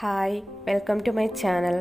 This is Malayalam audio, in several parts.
Hi, welcome to my channel.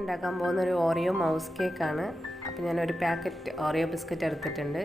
ഉണ്ടാക്കാൻ പോകുന്ന ഒരു ഓറിയോ മൗസ് കേക്കാണ്. അപ്പോൾ ഞാനൊരു പാക്കറ്റ് ഓറിയോ ബിസ്ക്കറ്റ് എടുത്തിട്ടുണ്ട്.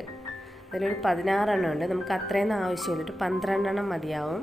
അതിലൊരു 16 എണ്ണം ഉണ്ട്. നമുക്ക് അത്രയൊന്നും ആവശ്യമില്ല, ഒരു 12 എണ്ണം മതിയാവും.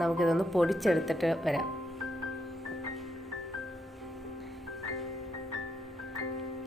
നമുക്കിതൊന്ന് പൊടിച്ചെടുത്തിട്ട് വരാം.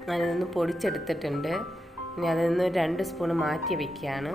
ഞാനിതൊന്ന് പൊടിച്ചെടുത്തിട്ടുണ്ട്. ഇനി അതിൽ നിന്ന് 2 സ്പൂൺ മാറ്റി വയ്ക്കുകയാണ്.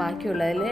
ബാക്കിയുള്ളതിൽ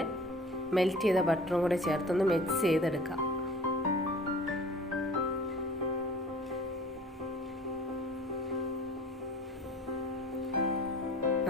മെൽറ്റ് ചെയ്ത ബട്ടറും കൂടെ ചേർത്തൊന്ന് മിക്സ് ചെയ്തെടുക്കാം.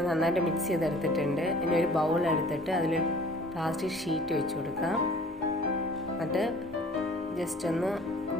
നന്നായിട്ട് മിക്സ് ചെയ്തെടുത്തിട്ടുണ്ട്. ഇനി ഒരു ബൗൾ എടുത്തിട്ട് അതിൽ പ്ലാസ്റ്റിക് ഷീറ്റ് വെച്ച് കൊടുക്കാം. എന്നിട്ട് ജസ്റ്റ് ഒന്ന്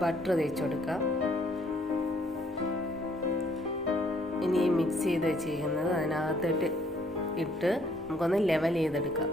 ബട്ടർ തേച്ച് കൊടുക്കാം. ഇനി മിക്സ് ചെയ്ത് വെച്ചിരിക്കുന്നത് അതിനകത്തിട്ട് ഇട്ട് നമുക്കൊന്ന് ലെവൽ ചെയ്തെടുക്കാം.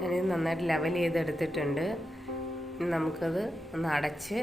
ഞാനിത് നന്നായിട്ട് ലെവൽ ചെയ്തെടുത്തിട്ടുണ്ട്. നമുക്കത് ഒന്ന് അടച്ച്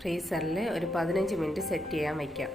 ഫ്രീസറിൽ ഒരു 15 മിനിറ്റ് സെറ്റ് ചെയ്യാൻ വയ്ക്കാം.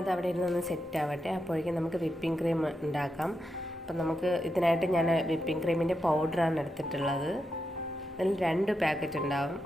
അതവിടെ ഇരുന്നൊന്ന് സെറ്റ് ആവട്ടെ. അപ്പോഴേക്കും നമുക്ക് വിപ്പിംഗ് ക്രീം ഉണ്ടാക്കാം. അപ്പം നമുക്ക് ഇതിനായിട്ട് ഞാൻ വിപ്പിംഗ് ക്രീമിൻ്റെ പൗഡറാണ് എടുത്തിട്ടുള്ളത്. അതിൽ 2 പാക്കറ്റ് ഉണ്ടാവും.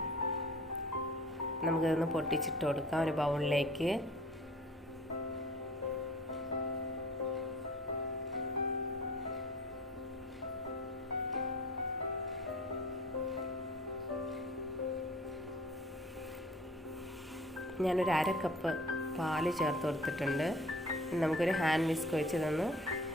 നമുക്കിതൊന്ന് പൊട്ടിച്ചിട്ട് കൊടുക്കാം ഒരു ബൗളിലേക്ക്. ഞാനൊരു 1/2 കപ്പ് പാല് ചേർത്ത് കൊടുത്തിട്ടുണ്ട്. നമുക്കൊരു ഹാൻഡ് വിസ്ക് വെച്ച് ഇതൊന്ന്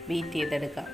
ബീറ്റ് ചെയ്തെടുക്കാം.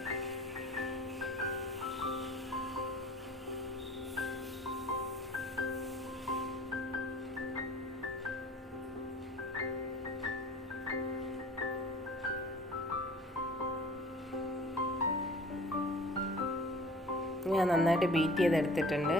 ഞാൻ നന്നായിട്ട് ബീറ്റ് ചെയ്തെടുത്തിട്ടുണ്ട്.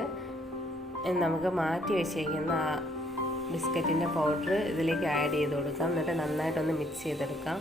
നമുക്ക് മാറ്റി വെച്ചേക്കുന്ന ആ ബിസ്ക്കറ്റിൻ്റെ പൗഡർ ഇതിലേക്ക് ആഡ് ചെയ്ത് കൊടുക്കാം. എന്നിട്ട് നന്നായിട്ടൊന്ന് മിക്സ് ചെയ്തെടുക്കാം.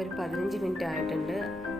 ഒരു 15 മിനിറ്റ് ആയിട്ടുണ്ട്.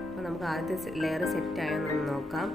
അപ്പോൾ നമുക്ക് ആദ്യത്തെ ലെയർ സെറ്റ് ആയെന്നൊന്ന് നോക്കാം.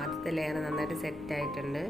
ആദ്യത്തെ ലെയർ നന്നായിട്ട് സെറ്റ് ആയിട്ടുണ്ട്.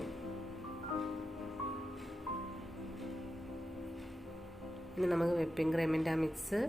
ഇനി നമുക്ക് വിപ്പിംഗ് ക്രീമിൻ്റെ ആ മിക്സ്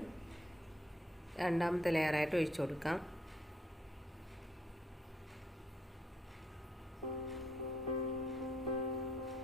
രണ്ടാമത്തെ ലെയറായിട്ട് ഒഴിച്ചു കൊടുക്കാം.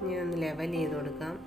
ഇനി ഒന്ന് ലെവൽ ചെയ്ത് കൊടുക്കാം.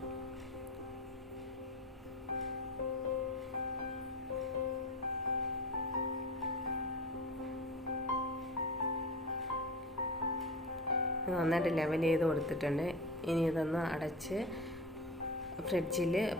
നന്നായിട്ട് ലെവൽ ചെയ്ത് കൊടുത്തിട്ടുണ്ട്. ഇനി ഇതൊന്ന് അടച്ച്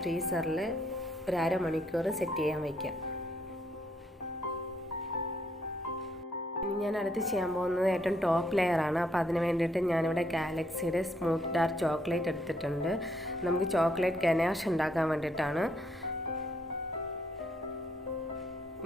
ഫ്രീസറിൽ ഒരു 1/2 മണിക്കൂർ സെറ്റ് ചെയ്യാൻ വയ്ക്കാം. ഇനി ഞാൻ അടുത്ത് ചെയ്യാൻ പോകുന്നത് ഏറ്റവും ടോപ്പ് ലെയറാണ്. അപ്പോൾ അതിന് വേണ്ടിയിട്ട് ഞാനിവിടെ ഗാലക്സിയുടെ സ്മൂത്ത് ഡാർക്ക് ചോക്ലേറ്റ് എടുത്തിട്ടുണ്ട്. നമുക്ക് ചോക്ലേറ്റ് ഗനാഷ് ഉണ്ടാക്കാൻ വേണ്ടിയിട്ടാണ്.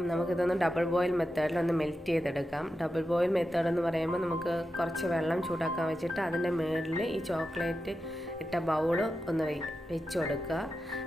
നമുക്കിതൊന്ന് ഡബിൾ ബോയിൽ മെത്തേഡിലൊന്ന് മെൽറ്റ് ചെയ്തെടുക്കാം. ഡബിൾ ബോയിൽ മെത്തേഡ് എന്ന് പറയുമ്പോൾ നമുക്ക് കുറച്ച് വെള്ളം ചൂടാക്കാൻ വെച്ചിട്ട് അതിൻ്റെ മുകളിൽ ഈ ചോക്ലേറ്റ് ഇട്ട ബൗൾ ഒന്ന് വെച്ച് കൊടുക്കുക.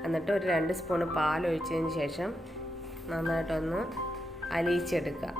എന്നിട്ട് ഒരു 2 സ്പൂൺ പാൽ ഒഴിച്ചതിന് ശേഷം നന്നായിട്ടൊന്ന് അലിയിച്ചെടുക്കുക.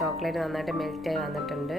ചോക്ലേറ്റ് നന്നായിട്ട് മെൽറ്റായി വന്നിട്ടുണ്ട്.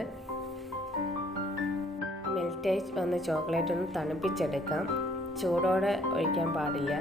മെൽറ്റായി വന്ന ചോക്ലേറ്റ് ഒന്ന് തണുപ്പിച്ചെടുക്കാം. ചൂടോടെ ഒഴിക്കാൻ പാടില്ല.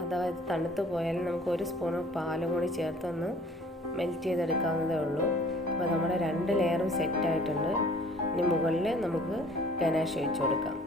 അഥവാ ഇത് തണുത്ത് പോയാലും നമുക്ക് 1 സ്പൂൺ പാലും കൂടി ചേർത്തൊന്ന് മെൽറ്റ് ചെയ്തെടുക്കാവുന്നതേ ഉള്ളൂ. അപ്പോൾ നമ്മുടെ 2 ലെയറും സെറ്റായിട്ടുണ്ട്. ഇനി മുകളിൽ നമുക്ക് ഗനാഷ് ഒഴിച്ചു കൊടുക്കാം.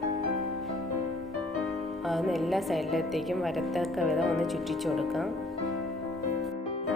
അതൊന്ന് എല്ലാ സൈഡിലത്തേക്കും വരത്തക്ക വിധം ഒന്ന് ചുറ്റിച്ചു കൊടുക്കാം.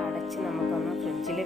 അടച്ച് നമുക്കൊന്ന് ഫ്രിഡ്ജിൽ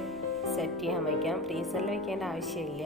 സെറ്റ് ചെയ്യാൻ വയ്ക്കാം. ഫ്രീസറിൽ വയ്ക്കേണ്ട ആവശ്യമില്ല.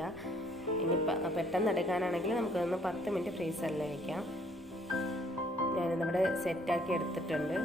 ഇനി പെട്ടെന്ന് എടുക്കാനാണെങ്കിൽ നമുക്കൊന്ന് 10 മിനിറ്റ് ഫ്രീസറിൽ വയ്ക്കാം. ഞാനിന്നിവിടെ സെറ്റാക്കി എടുത്തിട്ടുണ്ട്.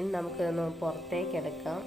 ഇനി നമുക്കിതൊന്ന് പുറത്തേക്ക് എടുക്കാം.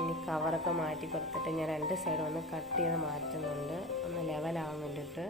ഇനി കവറൊക്കെ മാറ്റി കൊടുത്തിട്ട് ഞാൻ 2 സൈഡും ഒന്ന് കട്ട് ചെയ്ത് മാറ്റുന്നുണ്ട്, ഒന്ന് ലെവലാവാൻ വേണ്ടിയിട്ട്.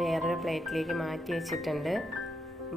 വേറൊരു പ്ലേറ്റിലേക്ക് മാറ്റി വെച്ചിട്ടുണ്ട്.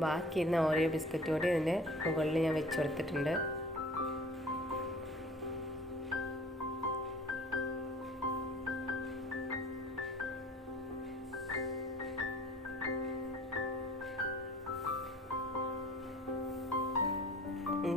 ബാക്കി ഇരുന്ന ഓറിയോ ബിസ്ക്കറ്റ് കൂടി ഇതിൻ്റെ മുകളിൽ ഞാൻ വെച്ച് കൊടുത്തിട്ടുണ്ട്.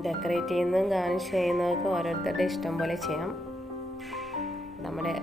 ഡെക്കറേറ്റ് ചെയ്യുന്നതും ഗാർണിഷ് ചെയ്യുന്നതൊക്കെ ഓരോരുത്തരുടെ ഇഷ്ടം പോലെ ചെയ്യാം. നമ്മുടെ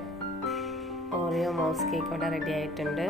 ഓറിയോ മൗസ് കേക്ക് ഇവിടെ റെഡി ആയിട്ടുണ്ട്.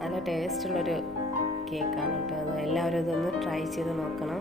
നല്ല ടേസ്റ്റുള്ളൊരു കേക്കാണ് കേട്ടോ. അത് എല്ലാവരും ഇതൊന്ന് ട്രൈ ചെയ്ത് നോക്കണം.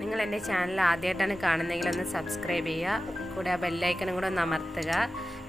നിങ്ങൾ എൻ്റെ ചാനൽ ആദ്യമായിട്ടാണ് കാണുന്നതെങ്കിൽ ഒന്ന് സബ്സ്ക്രൈബ് ചെയ്യുക. കൂടെ ആ ബെല്ലൈക്കണും കൂടെ ഒന്ന് അമർത്തുക.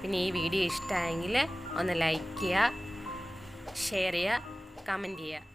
പിന്നെ ഈ വീഡിയോ ഇഷ്ടമായെങ്കിൽ ഒന്ന് ലൈക്ക് ചെയ്യുക, ഷെയർ ചെയ്യുക, കമൻറ്റ് ചെയ്യുക.